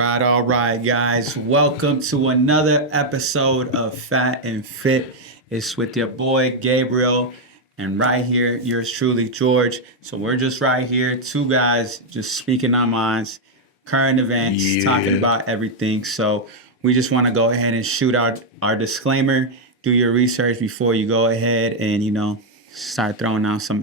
All right, guys. Welcome to another episode of Fat and Fit. It's with your boy Gabriel, and right here, yours truly, George. So we're just right here, two guys just speaking our minds, current events, talking about everything. So we just want to go ahead and shoot out our disclaimer. Do your research before you go ahead and start throwing out some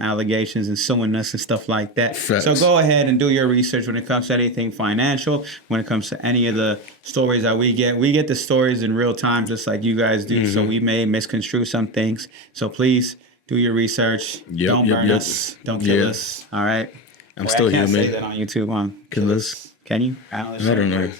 allegations and suing us and stuff like that. Facts. So go ahead and do your research when it comes to anything financial, when it comes to any of the stories that we get. We get the stories in real time just like you guys do. So we may misconstrue some things. So please do your research. Don't burn us. Don't kill us. All right? I'm still human. I can't say that on YouTube. Kill us. Can you? I don't know.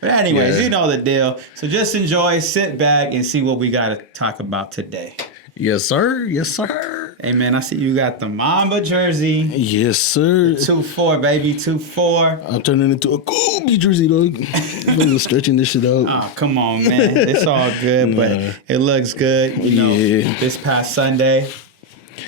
But anyways, you know the deal. So just enjoy, sit back, and see what we got to talk about today. Yes, sir. Yes, sir. Hey, man, I see you got the Mamba jersey. Yes, sir. 2-4, baby. 2-4. I'm turning into a Kobe jersey, dog. I'm stretching this shit out. Oh, come on, man. It's all good, but it looks good. You know, this past Sunday,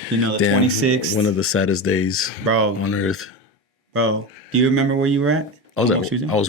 the 26th. One of the saddest days on earth. Bro, do you remember where you were at? I was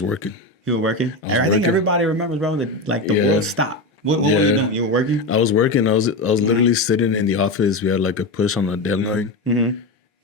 working. You were working? I think everybody remembers, bro, that the world stopped. What were you doing? You were working? I was working. I was literally sitting in the office. We had like a push on a deadline. Mm-hmm.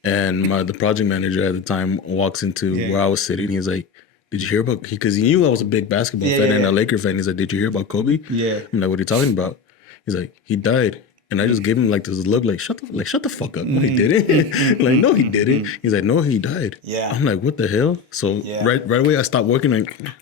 And the project manager at the time walks into where I was sitting. He's like, did you hear about, because he knew I was a big basketball fan and a Laker fan. He's like, did you hear about Kobe? Yeah. I'm like, what are you talking about? He's like, he died. And I just gave him like this look like, shut the fuck up. No, he didn't. Like, no, he didn't. He's like, no, he died. Yeah. I'm like, what the hell? So right away I stopped working and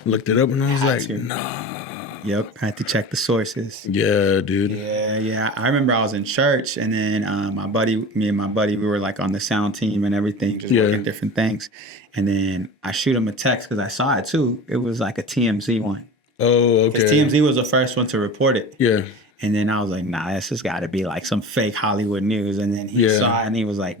looked it up and I was like, nah. Yep, I had to check the sources. Yeah, dude. Yeah. I remember I was in church, and then me and my buddy, we were like on the sound team and everything, just working different things. And then I shoot him a text because I saw it too. It was like a TMZ one. Oh, okay. Because TMZ was the first one to report it. Yeah. And then I was like, nah, this has got to be like some fake Hollywood news. And then he saw it, and he was like,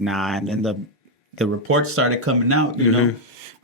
nah. And then the reports started coming out, you know.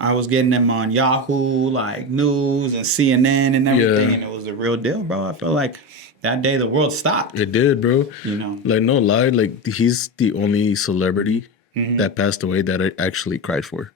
I was getting them on Yahoo, like news and CNN and everything, and it was the real deal, bro. I feel like that day the world stopped. It did, bro. You know, like no lie, like he's the only celebrity that passed away that I actually cried for.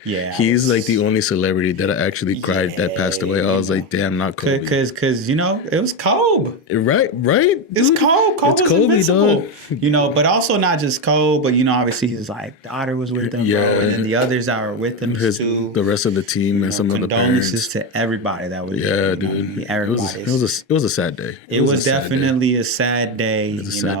Yeah, he's like the only celebrity that I actually cried that passed away. I was like, damn, not Kobe. Because it was Kobe. Right. It's Kobe. Kobe was invincible. Dog. But also not just Kobe, but obviously his like daughter was with him, bro, and then the others that were with him too. The rest of the team and some of the parents. Condolences to everybody that was dude. Everybody. It was a sad day. It was definitely a sad day. It was a sad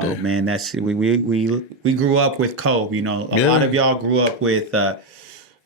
day. Man. That's we grew up with Kobe. A lot of y'all grew up with.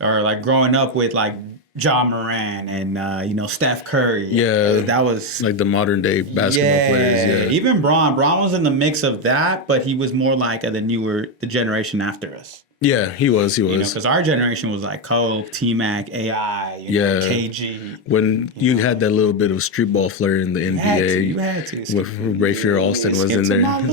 Or like growing up with like Ja Morant and Steph Curry. Yeah, that was like the modern day basketball players. Yeah, even Bron was in the mix of that, but he was more like the generation after us. Yeah, he was. Because our generation was like Cole, T-Mac, AI, KG. When you had that little bit of street ball flair in the NBA. You had to. With Rayfield Alston was in there.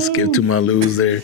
Skip to my lose there.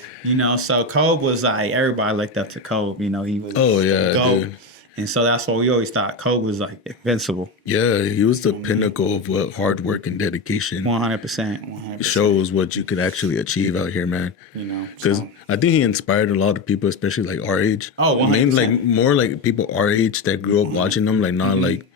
So Kobe was like, everybody looked up to Kobe. He was the GOAT. Dude. And so that's why we always thought Kobe was like invincible. Yeah, he was the pinnacle of what hard work and dedication. 100%. Shows what you could actually achieve out here, man. Because I think he inspired a lot of people, especially like our age. Oh, 100%. Maybe like more like people our age that grew up watching them. Like, like,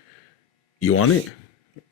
you want it?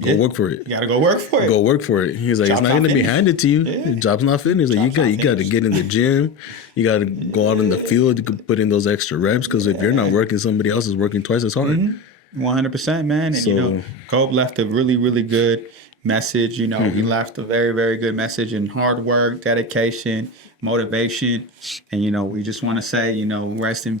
Go work for it. You gotta go work for it. Go work for it. He's like, it's not gonna be handed to you. Your job's not finished. Like, you got to get in the gym. You got to go out in the field. You could put in those extra reps because if you're not working, somebody else is working twice as hard. 100%, man. And Kobe left a really, really good message. He left a very, very good message in hard work, dedication, motivation. And we just want to say, rest in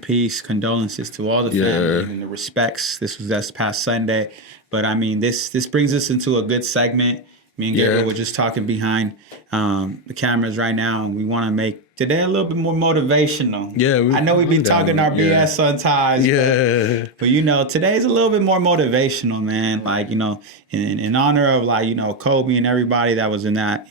peace, condolences to all the family and the respects. This was this past Sunday. But I mean, this brings us into a good segment. Me and Gabriel were just talking behind the cameras right now, and we want to make today a little bit more motivational. Yeah, I know we've been talking our BS sometimes. Yeah, but today's a little bit more motivational, man. Like in honor of like Kobe and everybody that was in that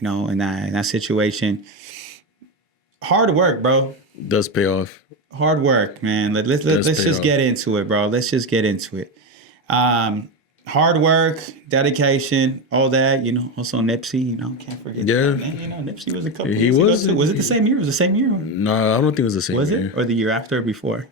in that situation. Hard work, bro. Does pay off. Hard work, man. Let's just get into it, bro. Let's just get into it. Hard work, dedication, all that, also Nipsey, can't forget that. Man, Nipsey was a couple years ago too. Was it the same year? It was the same year? No, I don't think it was the same year. Was it? Or the year after or before?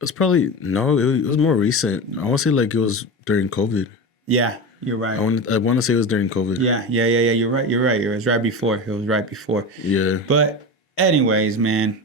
was probably no. It was more recent. I want to say like it was during COVID. Yeah, you're right. I want to say it was during COVID. Yeah. You're right. You're right. It was right before. Yeah. But anyways, man,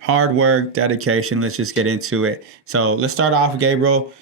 hard work, dedication. Let's just get into it. So let's start off, Gabriel.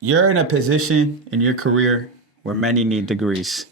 You're in a position in your career where many need degrees,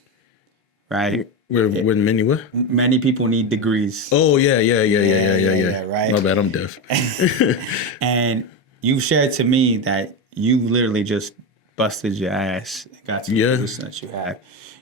right? Where many what? Many people need degrees. Oh yeah. Right. My bad, I'm deaf. And you shared to me that you literally just busted your ass and got to the position that you have.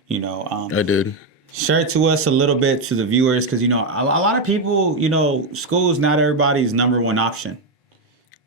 You know, I did. share to us a little bit to the viewers, because you know a lot of people, you know, school is not everybody's number one option.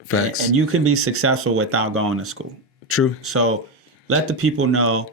Facts. And you can be successful without going to school. True. So let the people know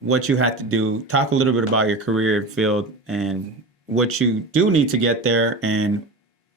what you had to do. Talk a little bit about your career field and what you do need to get there and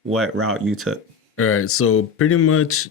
what route you took. All right. So pretty much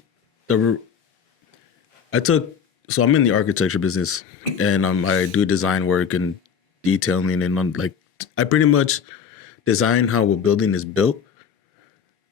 I'm in the architecture business, and I do design work and detailing, and I pretty much design how a building is built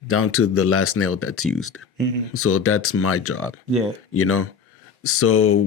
down to the last nail that's used. Mm-hmm. So that's my job. Yeah. You know? So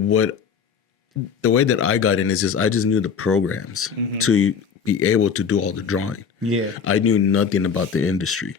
the way that I got in is just I just knew the programs to be able to do all the drawing. Yeah. I knew nothing about the industry.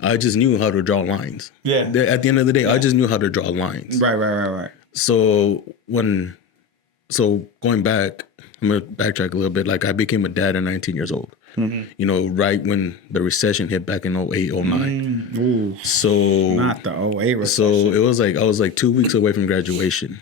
I just knew how to draw lines. Yeah. At the end of the day, I just knew how to draw lines. Right. So going back, I'm gonna backtrack a little bit. Like I became a dad at 19 years old. Mm-hmm. You know, right when the recession hit back in 08, 09. So not the 08 recession. So it was like I was like 2 weeks away from graduation.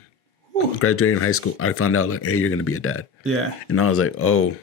Graduating high school, I found out like, hey, you're gonna be a dad. Yeah. And I was like, oh,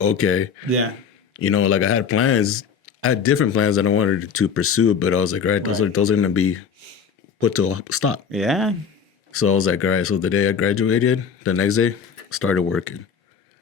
okay. Yeah. You know, like I had plans. I had different plans that I wanted to pursue, but I was like, all right, those are gonna be put to a stop. Yeah. So I was like, all right. So the day I graduated, the next day, started working.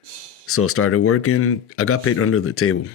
So I started working. I got paid under the table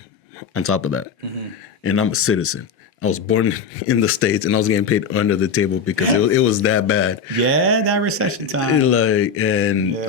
on top of that. Mm-hmm. And I'm a citizen. I was born in the States, and I was getting paid under the table because it was that bad. Yeah, that recession time.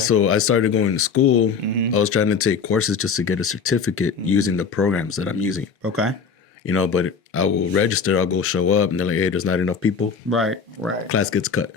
So I started going to school. Mm-hmm. I was trying to take courses just to get a certificate using the programs that I'm using. Okay. You know, but I will register. I'll go show up, and they're like, hey, there's not enough people. Right. Class gets cut.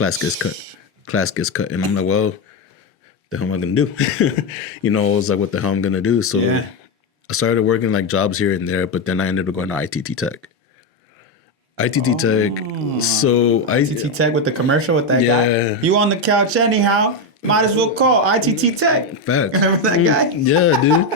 And I'm like, well, the hell am I going to do? You know, I was like, what the hell am I going to do? So I started working like jobs here and there, but then I ended up going to ITT Tech. ITT Tech with the commercial with that guy. You on the couch anyhow. Might as well call ITT Tech. Facts. Remember that guy? Yeah, dude.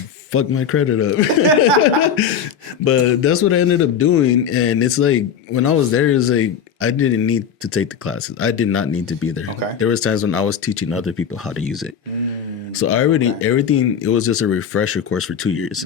Fuck my credit up. But that's what I ended up doing. And it's like, when I was there, it's like, I didn't need to take the classes. I did not need to be there. Okay. There was times when I was teaching other people how to use it. So everything, it was just a refresher course for 2 years.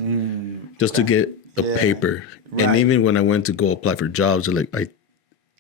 Just to get a paper. Right. And even when I went to go apply for jobs, they're like,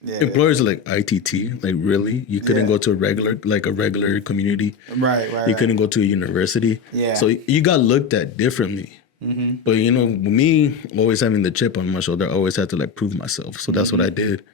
employers are like, ITT? Like, really? You couldn't go to a regular community? Right. You couldn't go to a university? Yeah. So you got looked at differently. Mm-hmm. But, you know, me always having the chip on my shoulder, I always had to like prove myself. So that's what I did.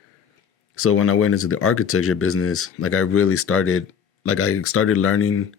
So when I went into the architecture business, like I started learning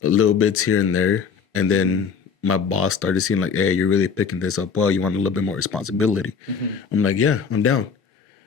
a little bits here and there. And then my boss started seeing like, hey, you're really picking this up well. You want a little bit more responsibility. Mm-hmm. I'm like, yeah, I'm down.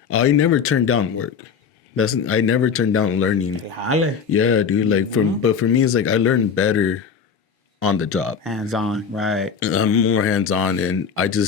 I never turned down work. I never turned down learning. Yeah, dude. Like but for me, it's like I learned better on the job. Hands-on, right. I'm more hands-on, and after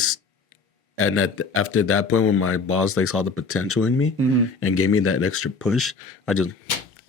that point when my boss like saw the potential in me and gave me that extra push, I just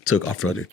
took off running.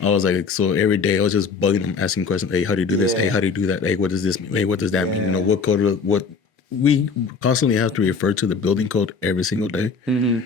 I was like, so every day I was just bugging them, asking questions. Hey, how do you do this? Hey, how do you do that? Hey, what does this mean? Hey, what does that mean? You know, what code? What we constantly have to refer to the building code every single day. Mm-hmm.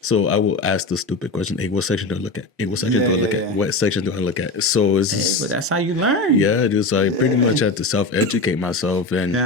So I will ask the stupid question. Hey, what section do I look at? Hey, what section do I look at? What section do I look at? So it's just, but that's how you learn. Yeah, dude. So I pretty much had to self-educate myself, and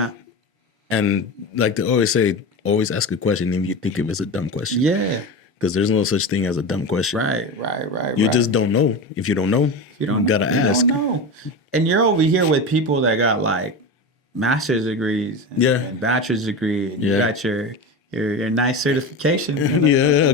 like they always say, always ask a question if you think it was a dumb question. Yeah. Because there's no such thing as a dumb question. Right. You just don't know. If you don't know, you gotta ask. You don't know. And you're over here with people that got like master's degrees, and bachelor's degree. And you got your nice certification. Yeah, I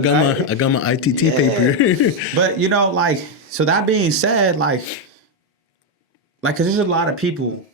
got my ITT paper. But you know, like, so that being said, like, cause there's a lot of people,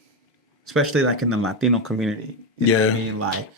especially like in the Latino community. You know what I mean? Like,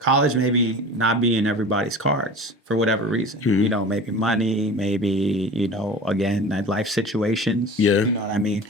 college maybe not be in everybody's cards for whatever reason. You know, maybe money, maybe, you know, again, like life situations. Yeah. You know what I mean?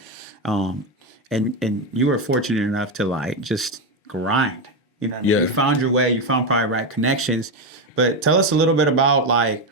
And you were fortunate enough to like just grind. You know what I mean? Yeah. You found your way, you found probably right connections. But tell us a little bit about like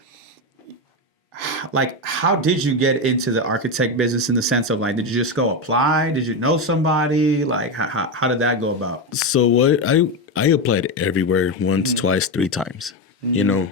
how did you get into the architect business in the sense of like, did you just go apply? Did you know somebody? Like how did that go about? So what I applied everywhere once, twice, three times. You know,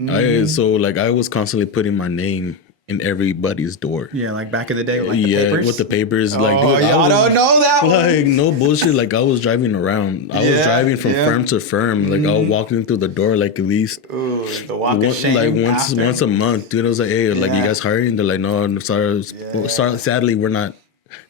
I was constantly putting my name in everybody's door. Yeah, like back in the day, with, like the Yeah, papers. with the papers. Like, Oh, dude, y'all don't know that one. like no bullshit. Like I was driving around. I was Yeah, driving from yeah. firm to firm. Like I was walking through the door like at least Ooh, the walk of shame. like after. once a month. Dude, I was like, hey, like you Yeah. guys hiring? They're like, no, I'm sorry. Sorry, sadly, we're not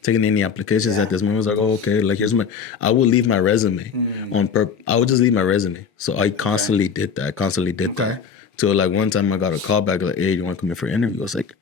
taking any applications at this moment. I was like, oh, okay. Like here's I will leave my resume on I would just leave my resume. So I constantly did that. Okay. Till like one time I got a call back like, hey, you want to come in for an interview? I was like,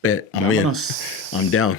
bet I'm in. I'm down.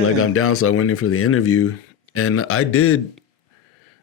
Like I'm down. So I went in for the interview, and I did.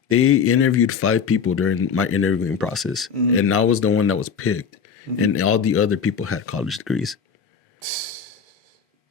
They interviewed 5 people during my interviewing process, and I was the one that was picked, and all the other people had college degrees.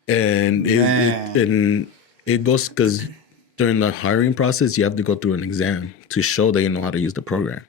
And it goes because during the hiring process, you have to go through an exam to show that you know how to use the program.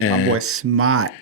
And My boy smart.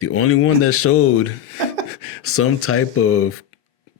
the only one that showed some type of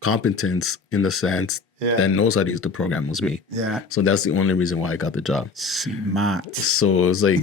competence in the sense that knows how to use the program was me. Yeah. So that's the only reason why I got the job. Smart. So it's like,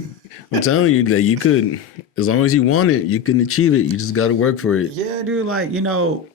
I'm telling you that you could, as long as you want it, you can achieve it. You just got to work for it. Yeah, dude. Like, you know,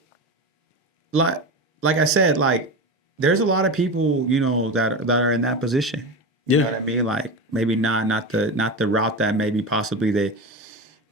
like I said, like there's a lot of people, you know, that are in that position. You know what I mean? Like maybe not the route that maybe possibly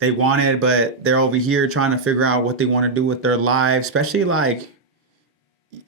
they wanted, but they're over here trying to figure out what they want to do with their lives, especially like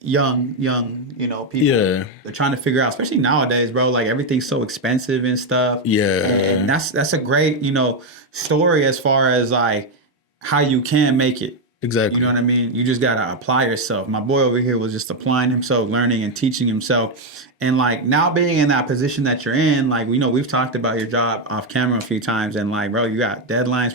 young, you know, people. Yeah. They're trying to figure out, especially nowadays, bro, like everything's so expensive and stuff. Yeah. And that's a great, you know, story as far as like how you can make it. Exactly. You know what I mean? You just got to apply yourself. My boy over here was just applying himself, learning and teaching himself. And like now being in that position that you're in, like, we know we've talked about your job off camera a few times, and like, bro, you got deadlines,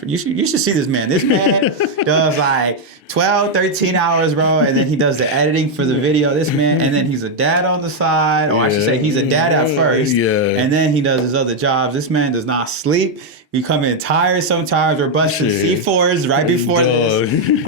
but you should see this man. This man does like 12, 13 hours, bro. And then he does the editing for the video, this man. And then he's a dad on the side, or I should say he's a dad at first. Yeah. And then he does his other jobs. This man does not sleep. We come in tired sometimes. We're busting C4s right before this.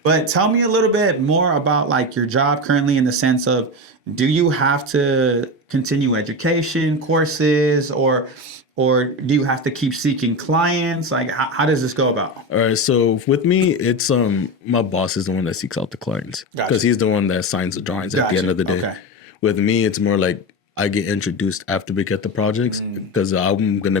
But tell me a little bit more about like your job currently in the sense of, do you have to continue education courses, or do you have to keep seeking clients? Like how does this go about? All right. So with me, it's my boss is the one that seeks out the clients because he's the one that signs the drawings at the end of the day. Okay. With me, it's more like I get introduced after we get the projects because I'm going to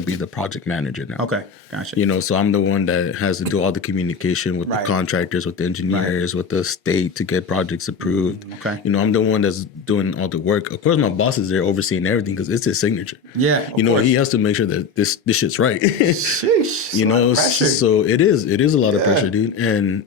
be the project manager now. Okay, gotcha. You know, so I'm the one that has to do all the communication with the contractors, with the engineers, with the state to get projects approved. Okay. You know, I'm the one that's doing all the work. Of course, my boss is there overseeing everything because it's his signature. Yeah, you know, he has to make sure that this shit's right. Sheesh, you know, so it is a lot of pressure, dude. And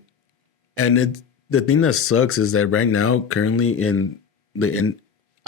the thing that sucks is that right now, currently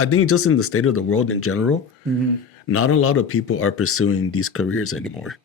I think just in the state of the world in general, not a lot of people are pursuing these careers anymore.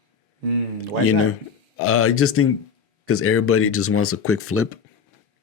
Why is that? I just think because everybody just wants a quick flip.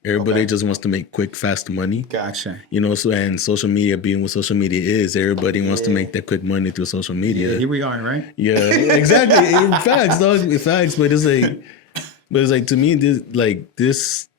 Everybody just wants to make quick, fast money. Gotcha. You know, so and social media being what social media is, everybody wants to make that quick money through social media. Yeah, here we are, right? Yeah, exactly. Facts, dog. Facts. But it's like to me, this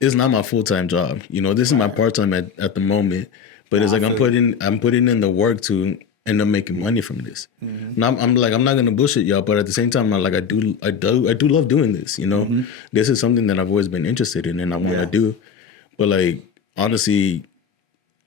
is not my full-time job. You know, this is my part-time at the moment. But it's like I'm putting in the work to end up making money from this. And I'm not gonna bullshit y'all, but at the same time, I do love doing this. You know, this is something that I've always been interested in and I want to do. But like honestly,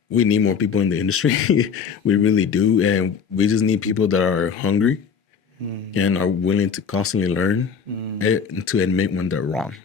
we need more people in the industry. We really do, and we just need people that are hungry and are willing to constantly learn and to admit when they're wrong.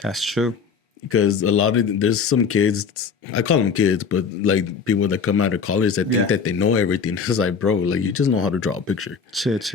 That's true. Because there's some kids, I call them kids, but like people that come out of college that think that they know everything. It's like, bro, like you just know how to draw a picture. Shit.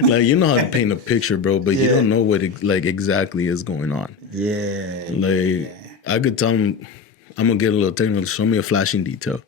Like you know how to paint a picture, bro, but you don't know what exactly is going on. Yeah. Like I could tell them, I'm gonna get a little technical. Show me a flashing detail,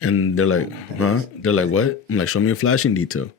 and they're like, huh? They're like, what? I'm like, show me a flashing detail.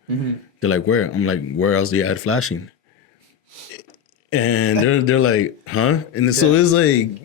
They're like, where? I'm like, where else do you add flashing? And they're like, huh? And so it's like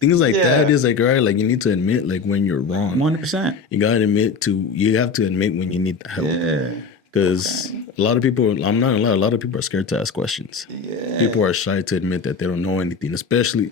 things like that is like, all right, like you need to admit like when you're wrong. 100%. You have to admit when you need help. Yeah. Because a lot of people, I'm not gonna lie, a lot of people are scared to ask questions. Yeah. People are shy to admit that they don't know anything. Especially,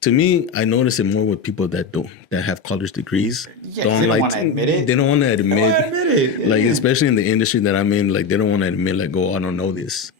to me, I notice it more with people that have college degrees. Yeah, they don't want to admit it. They don't want to admit. They don't wanna admit it. Like, Yeah. especially in the industry that I'm in, like they don't want to admit, like, oh, I don't know this.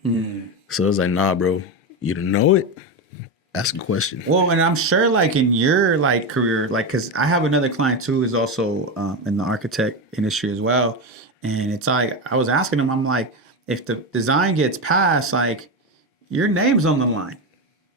So it's like, nah, bro, you don't know it. Ask a question. Well, and I'm sure, like in your like career, like because I have another client too who's also in the architect industry as well, and it's like I was asking him, I'm like, if the design gets passed, like your name's on the line.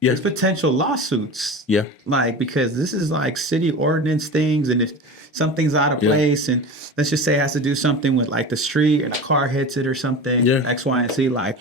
Yeah. There's potential lawsuits. Yeah. Like because this is like city ordinance things, and if something's out of place, and let's just say it has to do something with like the street and a car hits it or something, X, Y, and Z, like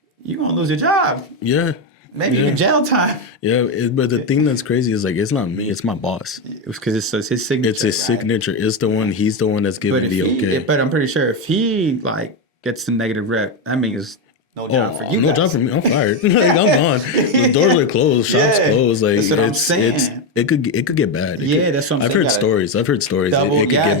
you're gonna lose your job. Yeah. Maybe even jail time. Yeah, but the thing that's crazy is like it's not me, it's my boss. Because it's his signature. It's his signature. It's the one. He's the one that's giving the okay. But I'm pretty sure if he like gets the negative rep, that means no job for you. No job for me. I'm fired. Like I'm gone. The doors are closed. Shops closed. Like that's what I'm saying. It could get bad. That's what I'm saying. I've heard stories. It could get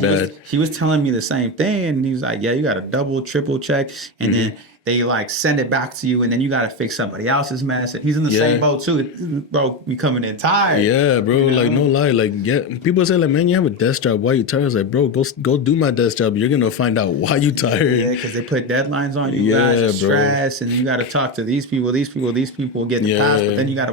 bad. He was telling me the same thing, and he was like, "Yeah, you got to double, triple check, and then." They like send it back to you, and then you gotta fix somebody else's mess. And he's in the same boat too, bro. Be coming in tired. Yeah, bro. You know? Like no lie. Like people say like, man, you have a desk job. Why you tired? I was like, bro, go do my desk job. You're gonna find out why you tired. Yeah, because they put deadlines on you guys, stress, and you gotta talk to these people get the pass, but then you gotta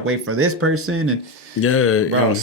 wait for this person, and bro.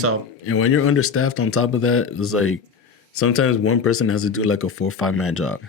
And when you're understaffed, on top of that, it's like sometimes one person has to do like a 4 or 5 man job.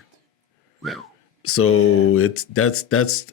So that's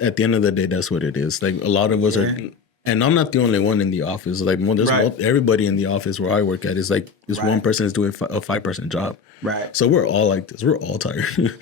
at the end of the day, that's what it is. Like a lot of us are, and I'm not the only one in the office. Like everybody in the office where I work at is like this one person is doing a 5-person job. Right. So we're all like this. We're all tired.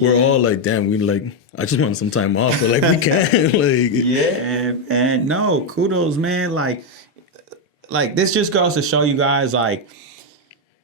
We're all like, damn, we like. I just want some time off, but like we can't. Like and no, kudos, man. Like this just goes to show you guys like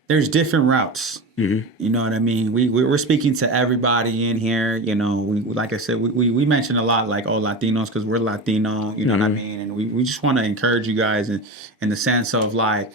there's different routes. You know what I mean? We're speaking to everybody in here. You know, like I said, we mentioned a lot like Latinos because we're Latino. You know what I mean? And we just want to encourage you guys in the sense of like,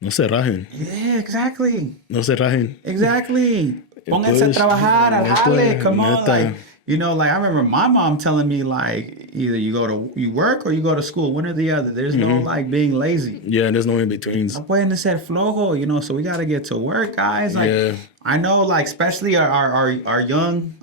no se rajen. Yeah, exactly. No se rajen. Exactly. Pónganse a trabajar, al jale. Come on, like. You know, like I remember my mom telling me like either you work or you go to school, one or the other. There's no like being lazy. Yeah, there's no in betweens. No pueden ser flojo, you know. So we gotta get to work, guys. Like I know, like especially our young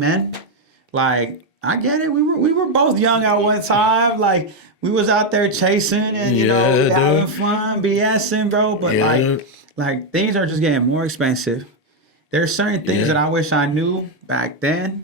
men. Like I get it. We were both young at one time. Like we was out there chasing and you know having fun, BSing, bro. But like things are just getting more expensive. There's certain things that I wish I knew back then.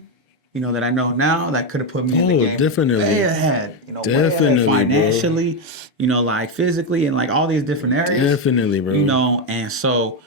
You know, that I know now that could have put me in the game definitely. way ahead. You know, definitely, way ahead financially, bro. You know, like physically and like all these different areas. Definitely, bro. You know, and so,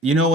you know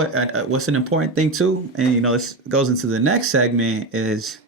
what's an important thing too? And, you know, this goes into the next segment is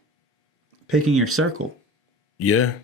picking your circle. Yeah.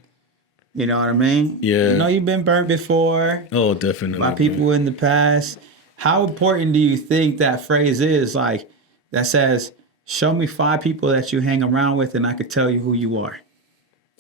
You know what I mean? Yeah. You know, you've been burnt before. Oh, definitely. By people in the past. How important do you think that phrase is? Like, that says, show me 5 people that you hang around with and I could tell you who you are.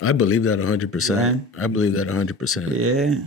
I believe that 100%. I believe that 100%. Yeah.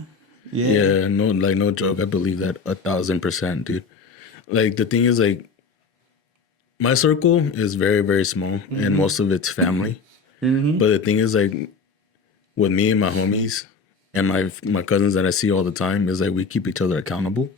Yeah, no joke. I believe that 1,000%, dude. Like the thing is like my circle is very, very small and most of it's family. But the thing is like with me and my homies and my cousins that I see all the time is like we keep each other accountable.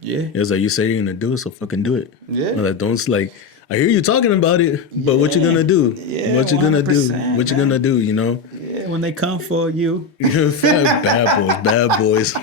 Yeah. It's like you say you're gonna do it, so fucking do it. Yeah. Like don't like I hear you talking about it, but what you gonna do? Yeah, what you gonna do? What you gonna do? You know? Yeah, when they come for you. Bad boys.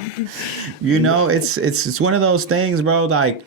You know, it's one of those things, bro. Like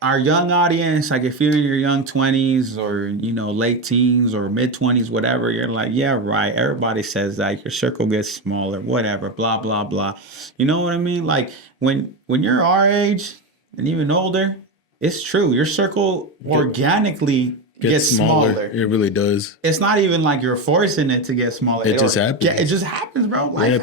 our young audience, like if you're in your young 20s or you know late teens or mid 20s, whatever, you're like, yeah, right. Everybody says that your circle gets smaller, whatever, blah blah blah. You know what I mean? Like when you're our age and even older. It's true. Your circle organically gets smaller. It really does. It's not even like you're forcing it to get smaller. It just happens. Yeah, it just happens, bro. Life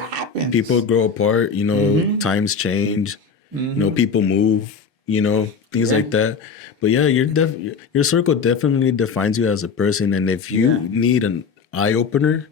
happens. People grow apart. You know, times change. You know, people move. things like that. But yeah, your circle definitely defines you as a person. And if you need an eye opener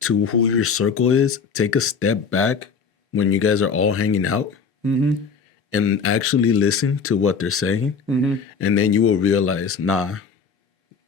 to who your circle is, take a step back when you guys are all hanging out and actually listen to what they're saying. And then you will realize, nah,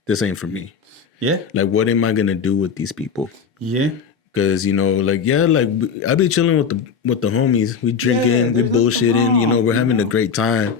this ain't for me. Yeah. Like, what am I going to do with these people? Yeah. Because, I be chilling with the homies. We drinking, we bullshitting, we're having a great time.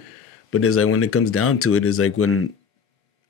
But it's like when it comes down to it, it's like when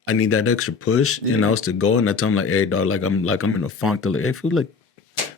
I need that extra push and I was to go and I tell them like, hey, dog, I'm in a funk. They're like, hey, fool, like,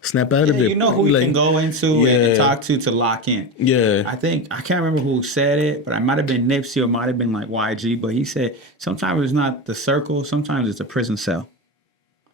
snap out of it. You know who you can go into and talk to lock in. Yeah. I can't remember who said it, but it might have been Nipsey or might have been like YG, but he said sometimes it's not the circle, sometimes it's a prison cell.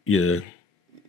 Yeah.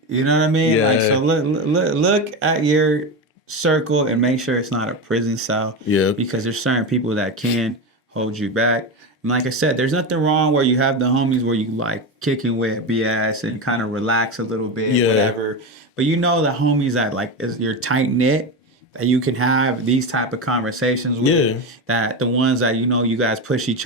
You know what I mean? Yeah. Like, so look at your circle and make sure it's not a prison cell. Yeah. Because there's certain people that can hold you back. And like I said, there's nothing wrong where you have the homies where you like kicking with BS and kind of relax a little bit, whatever. But the homies that like you're tight knit, that you can have these type of conversations with. That the ones that you guys push each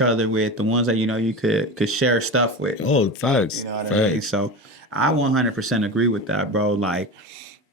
other with, the ones that you could share stuff with. Oh, facts. You know what I mean? So I 100% agree with that, bro. Like,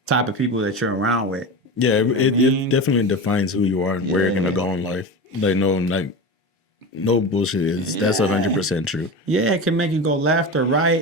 type of people that you're around with. Yeah, it definitely defines who you are and where you're gonna go in life. No bullshit. That's 100% true. Yeah, it can make you go left or right.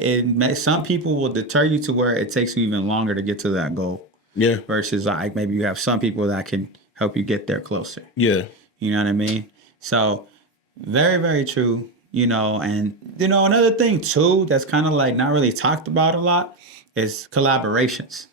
Some people will deter you to where it takes you even longer to get to that goal. Yeah. Versus like maybe you have some people that can help you get there closer. Yeah. You know what I mean? So very, very true. And another thing too that's kind of like not really talked about a lot is collaborations.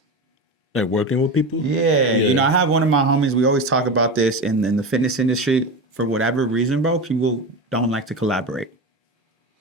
Like working with people? Yeah. I have one of my homies, we always talk about this in the fitness industry. For whatever reason, bro, people don't like to collaborate.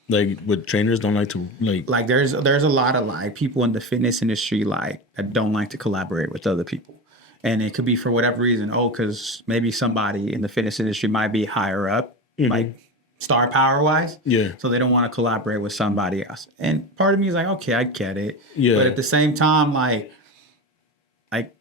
Like with trainers don't like to like there's a lot of like people in the fitness industry like that don't like to collaborate with other people. And it could be for whatever reason. Because maybe somebody in the fitness industry might be higher up, like star power wise. Yeah. So they don't want to collaborate with somebody else. And part of me is like, okay, I get it. Yeah. But at the same time, like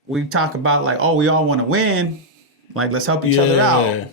we talk about like, oh, we all want to win. Like, let's help each other out.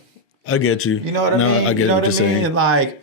I get you. You know what I mean? I get what you're saying. Like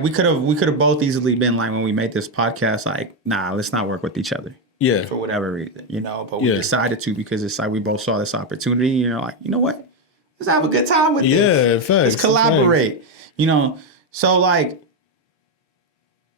we could have both easily been like when we made this podcast, like, nah, let's not work with each other. Yeah. For whatever reason, but we decided to because it's like we both saw this opportunity, like, you know what? Let's have a good time with this. Yeah, facts. Let's collaborate. So like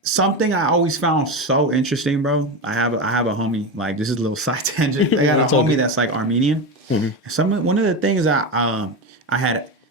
something I always found so interesting, bro. I have a homie, like this is a little side tangent. I got a homie that's like Armenian. One of the things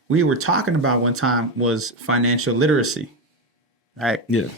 we were talking about one time was financial literacy, right? Yeah.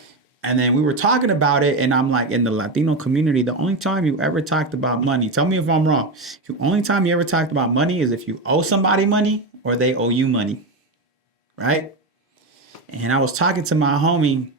And then we were talking about it, and I'm like, in the Latino community, the only time you ever talked about money, tell me if I'm wrong, the only time you ever talked about money is if you owe somebody money or they owe you money, right? And I was talking to my homie,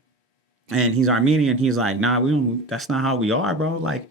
and he's Armenian. He's like, nah, that's not how we are, bro. Like,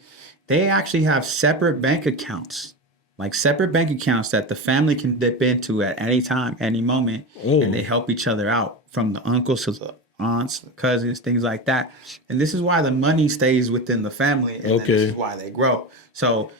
they actually have separate bank accounts. Like separate bank accounts that the family can dip into at any time, any moment. Oh. And they help each other out, from the uncles to the aunts, the cousins, things like that. And this is why the money stays within the family. And this is why they grow. So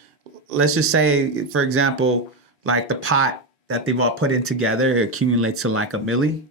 let's just say, for example, like the pot that they've all put in together accumulates to like $1 million.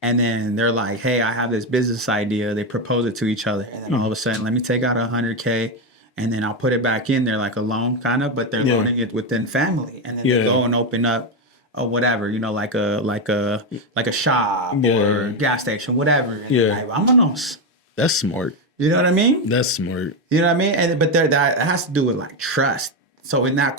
And then they're like, hey, I have this business idea. They propose it to each other. And then all of a sudden, let me take out $100K. And then I'll put it back in there like a loan kind of, but they're loaning it within family. And then they go and open up whatever, like a shop or a gas station, whatever. And like, vámonos. That's smart. You know what I mean? That's smart. You know what I mean? But that has to do with like trust. So in that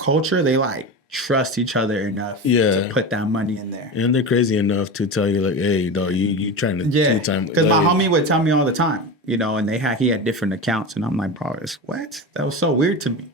culture, they like trust each other enough to put that money in there. And they're crazy enough to tell you like, hey, dog, you trying to do time. Because my homie would tell me all the time. And he had different accounts, and I'm like, bro, what? That was so weird to me.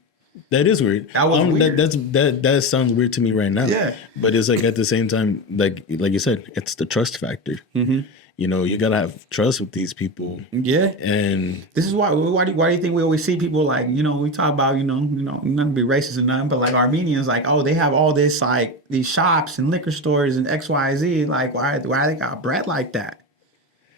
That is weird. That was weird. That sounds weird to me right now. Yeah. But it's like at the same time, like you said, it's the trust factor. Mm-hmm. You gotta have trust with these people. Yeah. And this is why do you think we always see people like, we talk about, not to be racist or nothing, but like Armenians, like, oh, they have all this, like these shops and liquor stores and XYZ. Like, why they got bread like that?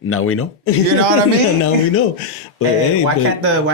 Now we know. You know what I mean? Now we know. But why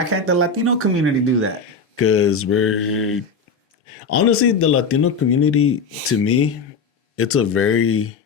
can't the Latino community do that? Because honestly, the Latino community, to me, it's a very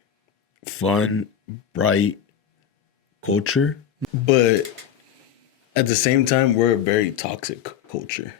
fun, bright culture, but at the same time, we're a very toxic culture.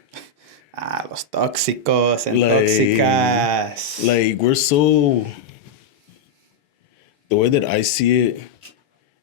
Los tóxicos and Like, tóxicas. like we're so. The way that I see it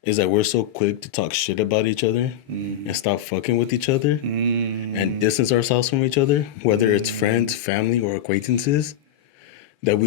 is that we're so quick to talk shit about each other and stop fucking with each other and distance ourselves from each other, whether it's friends, family, or acquaintances, that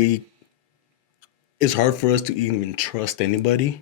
it's hard for us to even trust anybody,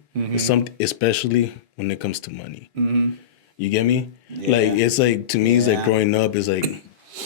especially when it comes to money. You get me? Yeah. Like, it's like, to me, it's like Yeah. growing up is like,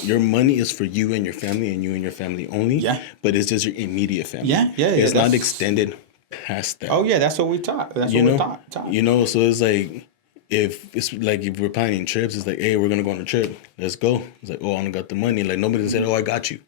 your money is for you and your family and you and your family only. Yeah. But it's just your immediate family. Yeah. It's not that's- extended past that. Oh, yeah, that's what we taught. That's You what know? we're taught. You know, so it's like, if we're planning trips, it's like, hey, we're gonna go on a trip. Let's go. It's like, oh, I don't got the money. Like, nobody said, oh, I got you.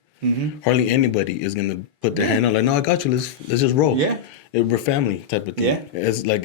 Hardly anybody is gonna put their hand on, like, no, I got you. Let's just roll. Yeah. We're family type of thing. Yeah. It's like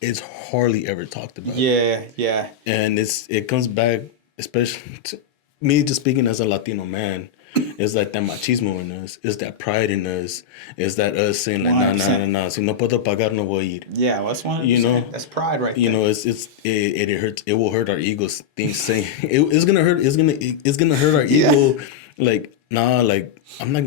it's hardly ever talked about. Yeah. And it comes back, especially to me, just speaking as a Latino man. It's like that machismo in us. It's that pride in us. It's that us saying like, nah. Si no puedo pagar, no voy a ir. Yeah, what's one? You know, that's pride right there. You know, it hurts. It will hurt our egos. Things saying it's gonna hurt. It's gonna hurt our ego. Like, nah, like, I'm not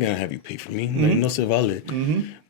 gonna have you pay for me. Like, no se vale.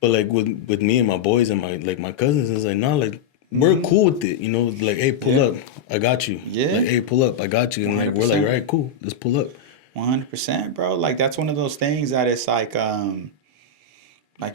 But like with me and my boys and my cousins, it's like, nah, like, we're cool with it. You know, like, hey, pull up, I got you. Yeah. Like, hey, pull up, I got you. And like, we're like, all right, cool, let's pull up. 100%, bro. Like, that's one of those things that it's like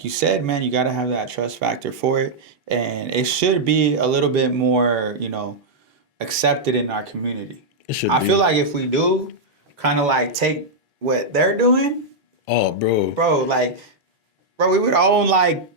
you said, man, you got to have that trust factor for it. And it should be a little bit more, accepted in our community. It should I be. feel like if we do kind of like take what they're doing, Oh, bro, we would own like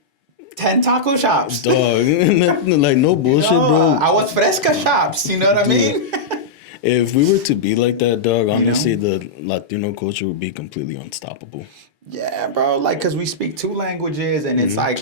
10 taco shops. dog, like, no bullshit, bro. Aguas fresca shops, you know what I mean? If we were to be like that, dog, honestly, the Latino culture would be completely unstoppable. Yeah, bro. Like, because we speak two languages, and it's like,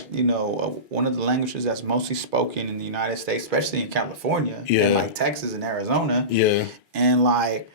one of the languages that's mostly spoken in the United States, especially in California, and like Texas and Arizona. Yeah. And like,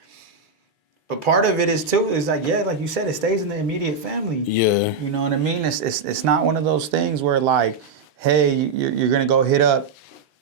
but part of it is too, is like, yeah, like you said, it stays in the immediate family. Yeah. You know what I mean? It's not one of those things where like, hey, you're gonna go hit up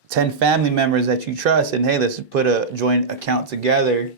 10 family members that you trust, and hey, let's put a joint account together.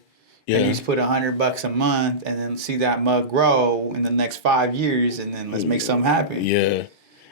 Yeah. And you just put $100 a month, and then see that mug grow in the next 5 years, and then let's make something happen. Yeah,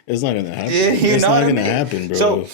it's not gonna happen. Yeah, it's not gonna happen, bro. So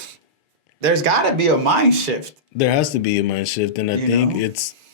there's got to be a mind shift. There has to be a mind shift, and I think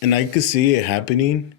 and I could see it happening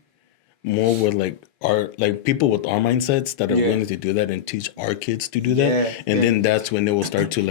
more with like people with our mindsets that are willing to do that and teach our kids to do that, and then that's when they will start to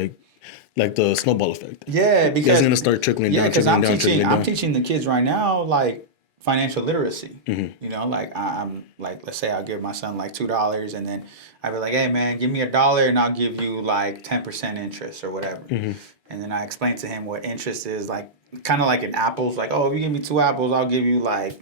like the snowball effect. Yeah, because it's gonna start trickling down. I'm teaching the kids right now like financial literacy. You know, like I'm like, let's say I'll give my son like $2, and then I'd be like, hey man, give me $1 and I'll give you like 10% interest or whatever. And then I explain to him what interest is, like kind of like in apples. Like, oh, if you give me 2 apples, I'll give you like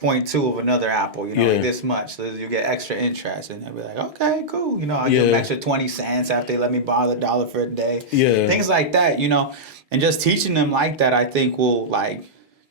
0.2 of another apple, like this much. So you get extra interest. And they'll be like, okay, cool. I'll give them extra 20 cents after they let me borrow the $1 for a day. Yeah. Things like that, And just teaching them like that, I think will like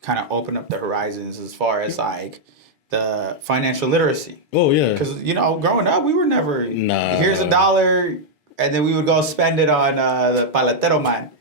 kind of open up the horizons as far as like the financial literacy. Oh, yeah. Because, growing up, we were never, here's $1, and then we would go spend it on the paletero man.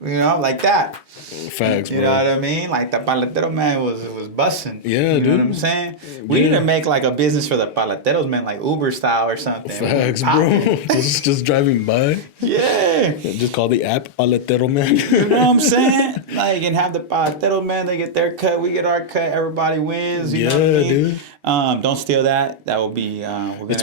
Like that. Facts, bro. You know what I mean? Like the paletero man was busting. Yeah, you dude. know what I'm saying? We need to make like a business for the paleteros man, like Uber style or something. Facts, bro. just driving by. Yeah. Just call the app Paletero Man. You know what I'm saying? Like, and have the paletero man, they get their cut, we get our cut, everybody wins. You know what I mean? Dude. Don't steal that. That will be we're gonna it's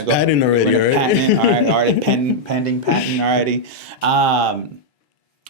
patent already, right? Patent. All right, already pending patent already.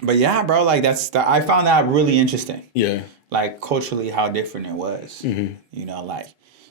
But yeah, bro, like I found that really interesting. Yeah. Like culturally, how different it was. Like,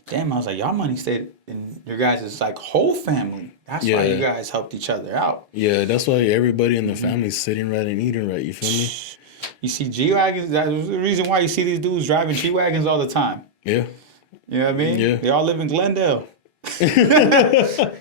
damn, I was like, y'all money stayed in your guys' like whole family. That's why you guys helped each other out. Yeah, that's why everybody in the family is sitting right and eating right. You feel me? You see G-Wagons, that's the reason why you see these dudes driving G-Wagons all the time. Yeah. You know what I mean? Yeah. They all live in Glendale. I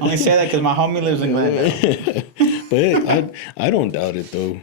only say that because my homie lives in Glendale. But I don't doubt it though.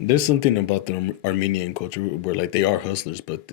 There's something about the Armenian culture where like they are hustlers, but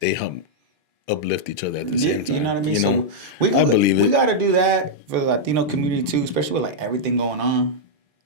they help uplift each other at the same time. You know what I mean? I believe it. We got to do that for the Latino community too, especially with like everything going on.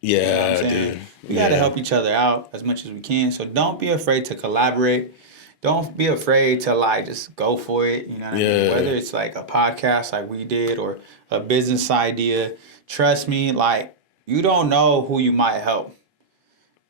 You know what I'm Yeah, saying? dude. We got to Yeah. help each other out as much as we can. So don't be afraid to collaborate. Don't be afraid to like just go for it. You know what I mean? Yeah. Whether it's like a podcast like we did or a business idea, trust me, like you don't know who you might help.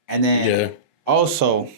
And then Yeah. also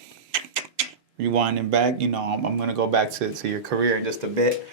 rewinding back, you know, I'm gonna go back to your career in just a bit.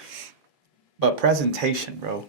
But presentation, bro.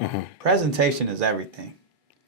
Uh-huh. Presentation is everything.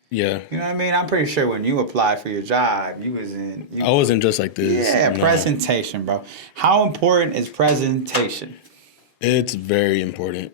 Yeah. You know what I mean? I'm pretty sure when you applied for your job, you was in. I wasn't just like this. Yeah, No. presentation, bro. How important is presentation? It's very important.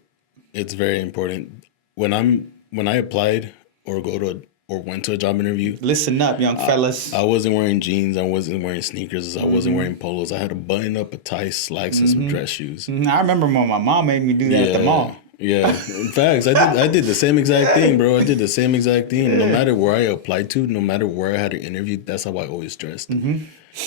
It's very important. When I applied or went to a job interview, Listen up, young fellas. I wasn't wearing jeans. I wasn't wearing sneakers. I wasn't wearing polos. I had a button up, a tie, slacks, and some dress shoes. I remember when my mom made me do that at the mall. Yeah. In fact, I did the same exact thing, bro. I did the same exact thing. No matter where I applied to, no matter where I had an interview, that's how I always dressed.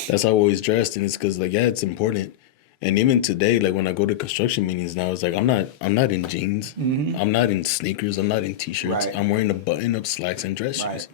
That's how I always dressed, and it's because like it's important. And even today, like when I go to construction meetings now, it's like I'm not in jeans. I'm not in sneakers. I'm not in t-shirts. Right. I'm wearing a button up, slacks, and dress Right. shoes.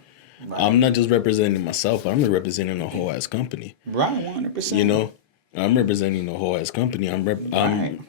I'm not just representing myself. I'm representing a whole ass company. Right, 100%. You know, I'm representing a whole ass company. Right.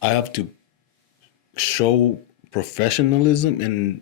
I have to show professionalism, and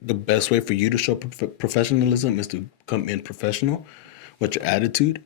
the best way for you to show professionalism is to come in professional with your attitude,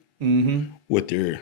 with your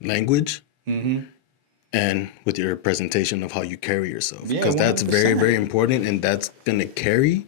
language, and with your presentation of how you carry yourself, Yeah, because that's very 100%. very important, and that's gonna carry,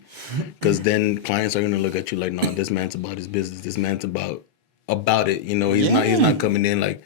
because then clients are gonna look at you like, no, this man's about his business, this man's about it, you know. He's not coming in like,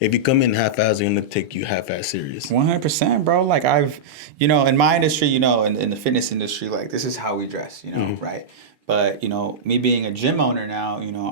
if you come in half-ass, they're gonna take you half-ass serious. 100%, bro. Like I've, you know, in my industry, you know, in the fitness industry, like this is how we dress, you know, right? But you know, me being a gym owner now, you know,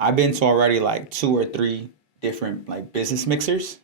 I've been to already like 2 or 3 different like business mixers,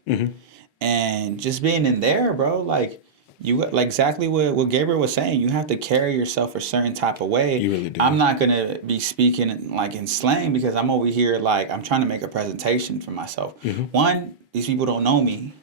and just being in there, bro, like you like exactly what Gabriel was saying. You have to carry yourself a certain type of way. You really do. I'm not gonna be speaking like in slang because I'm over here like I'm trying to make a presentation for myself. One, these people don't know me.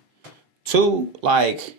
2, like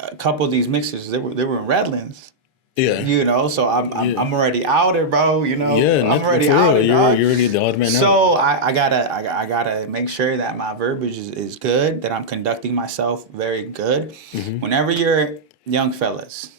a couple of these mixers, they were in Redlands. Yeah. You know, so I'm already out there, bro. You know, Yeah, I'm already for out real. there. You're already the odd man out. So I gotta make sure that my verbiage is good, that I'm conducting myself very good. Whenever you're young fellas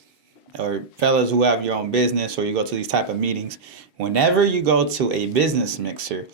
or fellas who have your own business or you go to these type of meetings, whenever you go to a business mixer,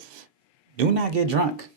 do not get drunk.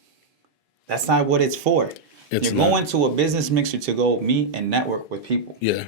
That's not what it's for. You're going to a business mixer to go meet and network with people. Yeah.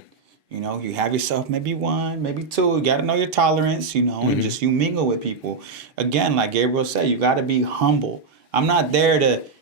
You know, you have yourself maybe 1, maybe 2. You got to know your tolerance, you know, and just you mingle with people. Again, like Gabriel said, you got to be humble. I'm not there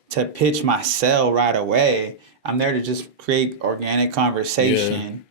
to pitch my sell right away. I'm there to just create organic conversation.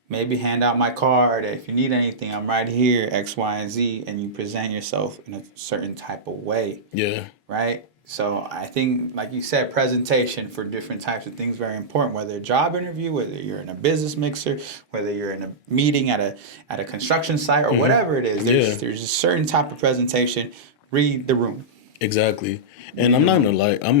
Maybe hand out my card. If you need anything, I'm right here, X, Y, and Z. And you present yourself in a certain type of way. Yeah. Right? So I think, like you said, presentation for different types of things very important. Whether a job interview, whether you're in a business mixer, whether you're in a meeting at a construction site or whatever it is, there's a certain type of presentation. Read the room. Exactly. And I'm not gonna lie, I'm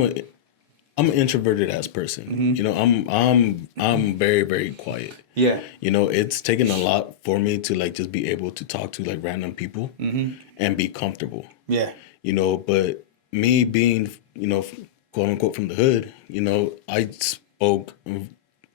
an introverted ass person. You know, I'm very very quiet. Yeah. You know, it's taken a lot for me to like just be able to talk to like random people and be comfortable. Yeah. You know, but me being, you know, quote unquote from the hood, you know, I spoke,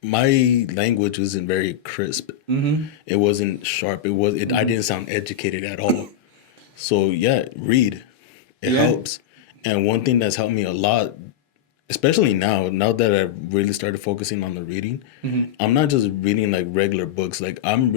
my language wasn't very crisp. It wasn't sharp. I didn't sound educated at all. So yeah, read. It helps. And one thing that's helped me a lot, especially now that I've really started focusing on the reading, I'm not just reading like regular books. Like I'm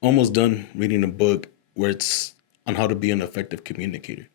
almost done reading a book where it's on how to be an effective communicator.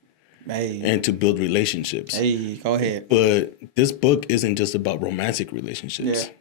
Hey. And to build relationships. Hey, go ahead. But this book isn't just about romantic relationships. Yeah.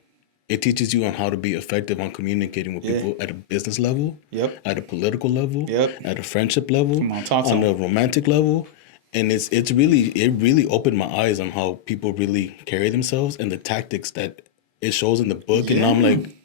It teaches you on how to be effective on communicating with people at a business level, at a political level, at a friendship level, on a romantic level. And it really opened my eyes on how people really carry themselves and the tactics that it shows in the book. And now I'm like,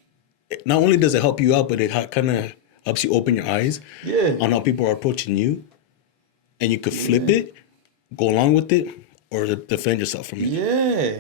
not only does it help you out, but it kind of helps you open your eyes on how people are approaching you. And you could flip it, go along with it, or defend yourself from it. Yeah.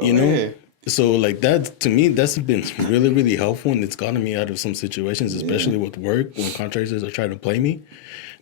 You know? So like that to me, that's been really, really helpful, and it's gotten me out of some situations, especially with work when contractors are trying to play me,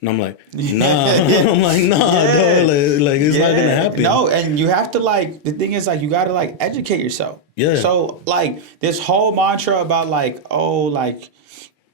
and I'm like, nah, I'm like, nah, dog, like it's not gonna happen. No, and you have to like the thing is like you gotta like educate yourself. Yeah. So like this whole mantra about like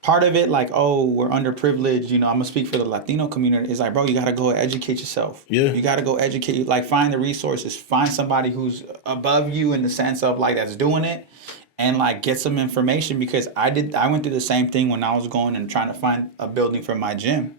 part of it, like, oh, we're underprivileged, I'm gonna speak for the Latino community. It's like, bro, you gotta go educate yourself. Yeah. You gotta go educate, like, find the resources, find somebody who's above you in the sense of like that's doing it, and like get some information because I went through the same thing when I was going and trying to find a building for my gym.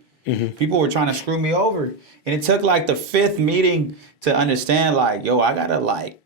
People were trying to screw me over, and it took like the fifth meeting to understand, like, yo, I gotta like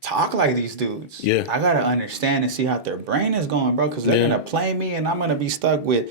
talk like these dudes. Yeah. I gotta understand and see how their brain is going, bro, because they're gonna play me and I'm gonna be stuck with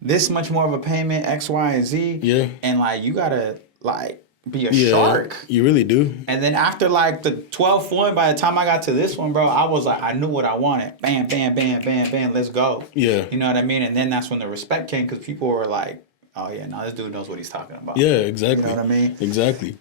this much more of a payment, X, Y, and Z. Yeah. And like you gotta like be a shark. You really do. And then after like the 12th one, by the time I got to this one, bro, I was like, I knew what I wanted. Bam, bam, bam, bam, bam, let's go. Yeah. You know what I mean? And then that's when the respect came because people were like, oh yeah, no, this dude knows what he's talking about. Yeah, exactly. You know what I mean? Exactly.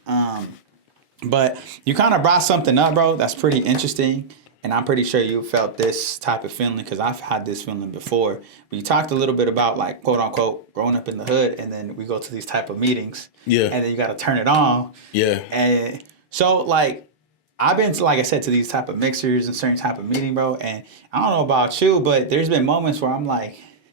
But you kind of brought something up, bro, that's pretty interesting. And I'm pretty sure you felt this type of feeling because I've had this feeling before. But you talked a little bit about, like, quote unquote, growing up in the hood. And then we go to these type of meetings. Yeah. And then you got to turn it on. Yeah. And so, like, I've been to, like I said, to these type of mixers and certain type of meeting, bro. And I don't know about you, but there's been moments where I'm like,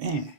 man,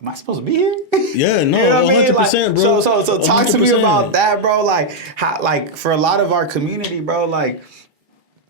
am I supposed to be here? Yeah, no, You know what I mean? 100%, Like, bro. So talk to me 100%. about that, bro. Like, how, like for a lot of our community, bro, like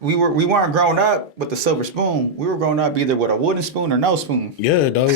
we weren't growing up with the silver spoon. We were growing up either with a wooden spoon or no spoon. Yeah, dog.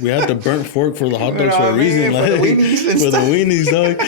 We had the burnt fork for the hot dogs for a reason, For like the weenies and for the stuff. weenies, dog.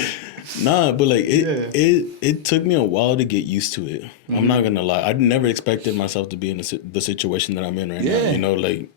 Nah, but like it took me a while to get used to it. I'm not gonna lie. I never expected myself to be in the situation that I'm in right now. You know, like,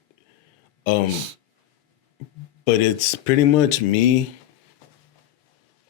but it's pretty much me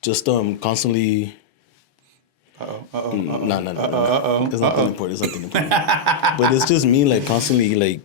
just constantly. No. It's nothing important. It's nothing important. But it's just me, like, constantly, like,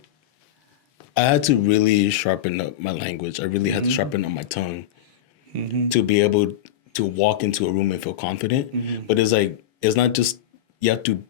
I had to really sharpen up my language. I really had to sharpen up my tongue to be able to walk into a room and feel confident. But it's like, it's not just, you have to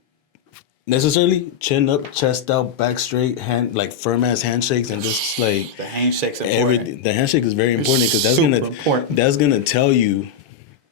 necessarily chin up, chest out, back straight, hand, like firm ass handshakes, and just like The handshake's important. the handshake is very important because Important. that's gonna tell you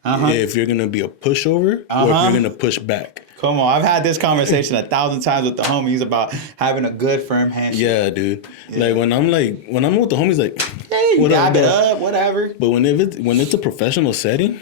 if you're gonna be a pushover or if you're gonna push back. Come on, I've had this conversation 1,000 times with the homies about having a good firm handshake. Yeah, dude. Like when I'm with the homies, like, Hey, you what dab it dog? up, whatever. But when it's a professional setting,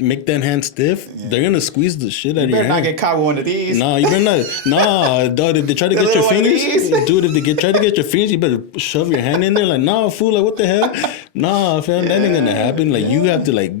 make that hand stiff. They're gonna squeeze the shit out of your Better not hand. get caught with one of these. Nah, you better not. Nah, dog. If they try to get your little one of fingers, these? dude. If they try to get your fingers, you better shove your hand in there. Like, nah, fool. Like, what the hell? Nah, fam. That ain't gonna happen. Like, you have to like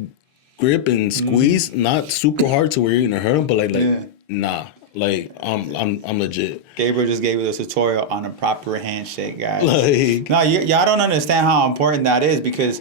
grip and squeeze, not super hard to where you're gonna hurt them, but like, nah. Like, I'm legit. Gabriel just gave us a tutorial on a proper handshake, guys. Like, No, y'all don't understand how important that is because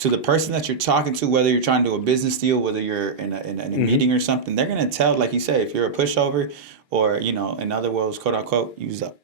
to the person that you're talking to, whether you're trying to do a business deal, whether you're in a meeting or something, they're gonna tell, like you said, if you're a pushover or in other words, quote unquote, use a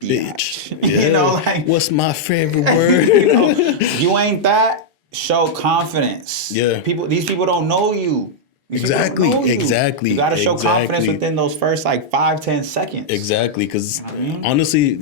bitch. yeah. Like, What's my favorite word? you ain't that. Show confidence. Yeah. These people don't know you. Exactly. You gotta show confidence within those first like 5-10 seconds. Exactly, because honestly,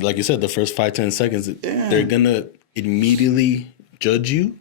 like you said, the first 5-10 seconds, they're gonna immediately judge you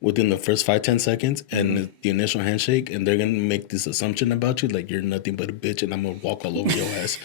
within the first 5-10 seconds and the initial handshake, and they're gonna make this assumption about you, like you're nothing but a bitch, and I'm gonna walk all over your ass.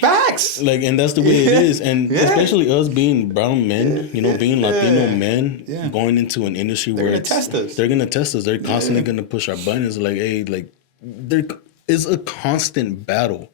Facts. Like, and that's the way it is, and especially us being brown men, being Latino men, going into an industry where They're gonna test us. They're constantly gonna push our buttons. Like, hey, like there is a constant battle.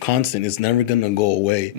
Constant. It's never gonna go away.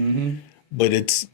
But it's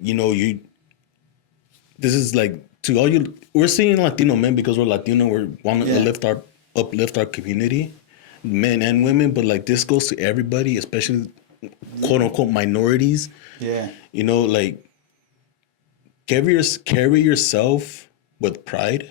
this is like to all you. We're seeing Latino men because we're Latino. We want to uplift our community, men and women. But like this goes to everybody, especially quote unquote minorities. Yeah. Like carry yourself with pride.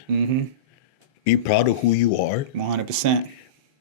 Be proud of who you are. 100%.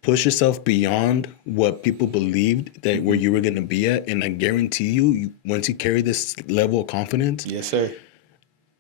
Push yourself beyond what people believed that where you were gonna be at, and I guarantee you, once you carry this level of confidence, Yes, sir.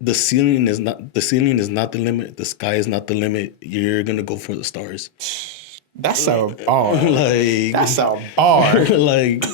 the ceiling is not the limit. The sky is not the limit. You're gonna go for the stars. That's a bar. Like That's a bar. like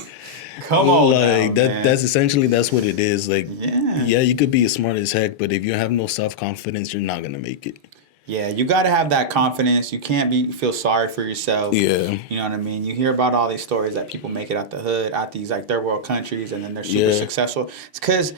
Come on, like now, that. man. That's essentially that's what it is. Like Yeah. yeah, you could be as smart as heck, but if you have no self-confidence, you're not gonna make it. Yeah, you got to have that confidence. You can't feel sorry for yourself. Yeah. You know what I mean? You hear about all these stories that people make it out the hood, out these like third world countries, and then they're super successful. It's because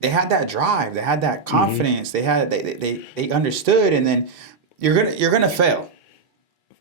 they had that drive, they had that confidence, they understood, and then you're gonna fail.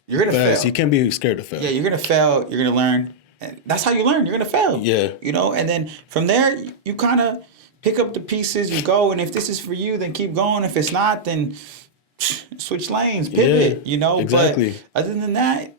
You're gonna Fast. fail. You can't be scared to fail. Yeah, you're gonna fail. You're gonna learn. And that's how you learn. You're gonna fail. Yeah. You know, and then from there you kind of pick up the pieces. You go, and if this is for you, then keep going. If it's not, then switch lanes, pivot, Yeah, you know. exactly. But other than that,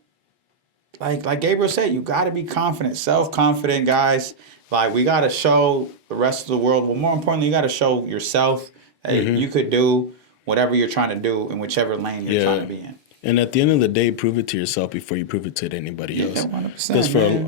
like Gabriel said, you got to be confident, self-confident, guys. Like we got to show the rest of the world. Well, more importantly, you got to show yourself that you could do whatever you're trying to do in whichever lane you're trying to be in. And at the end of the day, prove it to yourself before you prove it to anybody else. 100%. Because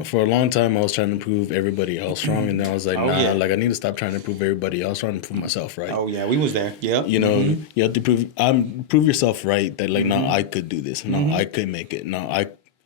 for a long time, I was trying to prove everybody else wrong, and then I was like, like I need to stop trying to prove everybody else wrong and prove myself right. Oh yeah, we was there. Yeah. You know, you have to prove yourself right. That like, no, I could do this. No, I could make it. No,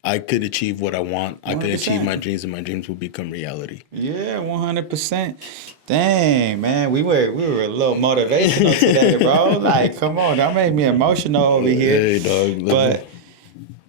I could achieve what I want. I could achieve my dreams, and my dreams will become reality. Yeah, 100%. Dang, man, we were a little motivational today, bro. Like, come on, that made me emotional over here. Hey, dog. But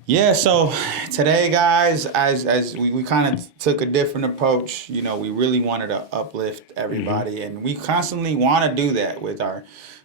yeah, so today, guys, as we kind of took a different approach, you know, we really wanted to uplift everybody, and we constantly want to do that with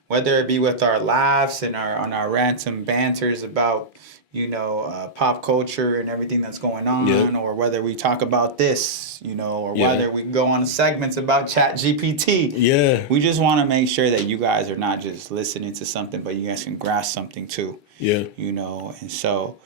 whether it be with our laughs and our random banters about, you know, pop culture and everything that's going on, or whether we talk about this, you know, or whether we go on segments about Chat GPT. Yeah. We just want to make sure that you guys are not just listening to something, but you guys can grasp something too. Yeah. You know, and so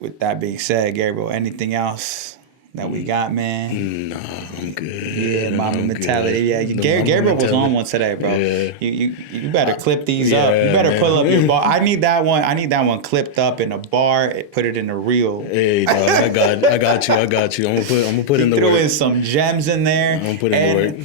with that being said, Gabriel, anything else that we got, man? No, I'm good. Yeah, mama I'm mentality. good. Yeah, Gabriel was on one today, bro. Yeah. You better clip these up. You better pull up your bar. I need that one clipped up in a bar. Put it in a reel. Hey, dog, I got you. I'm gonna put in the work. Throw in some gems in there. I'm gonna put in the work.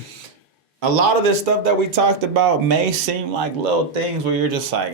A lot of this stuff that we talked about may seem like little things where you're just like,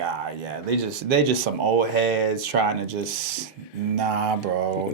they just some old heads trying to just bro.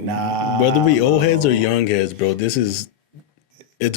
Whether we old heads or young heads, bro, it's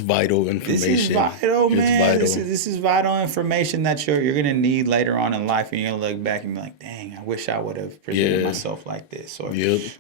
vital information. This is vital, man. It's vital. This is vital information that you're gonna need later on in life, and you're gonna look back and be like, dang, I wish I would have presented myself like this, or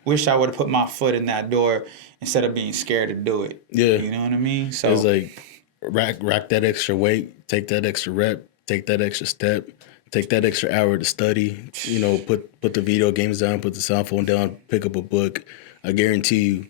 wish I would have put my foot in that door instead of being scared to do it. Yeah, you know what I mean. So it's like rack that extra weight, take that extra rep, take that extra step, take that extra hour to study. You know, put the video games down, put the cell phone down, pick up a book. I guarantee you,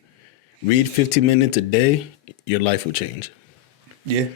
read 15 minutes a day, your life will change. Yeah.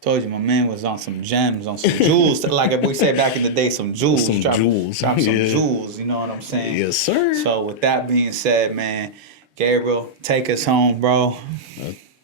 Told you my man was on some gems, on some jewels. Like we said back in the day, some jewels. Drop some jewels, you know what I'm saying? Yes, sir. So with that being said, man, Gabriel, take us home, bro.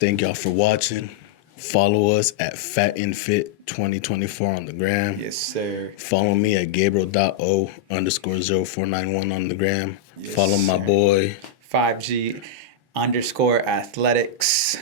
Thank y'all for watching. Follow us at Phat and Phit 2024 on the gram. Yes, sir. Follow me at Gabriel.O_0491 on the gram. Follow my boy 5G_athletics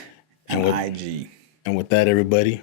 on IG. And with that, everybody,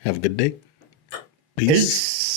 have a good day. Peace.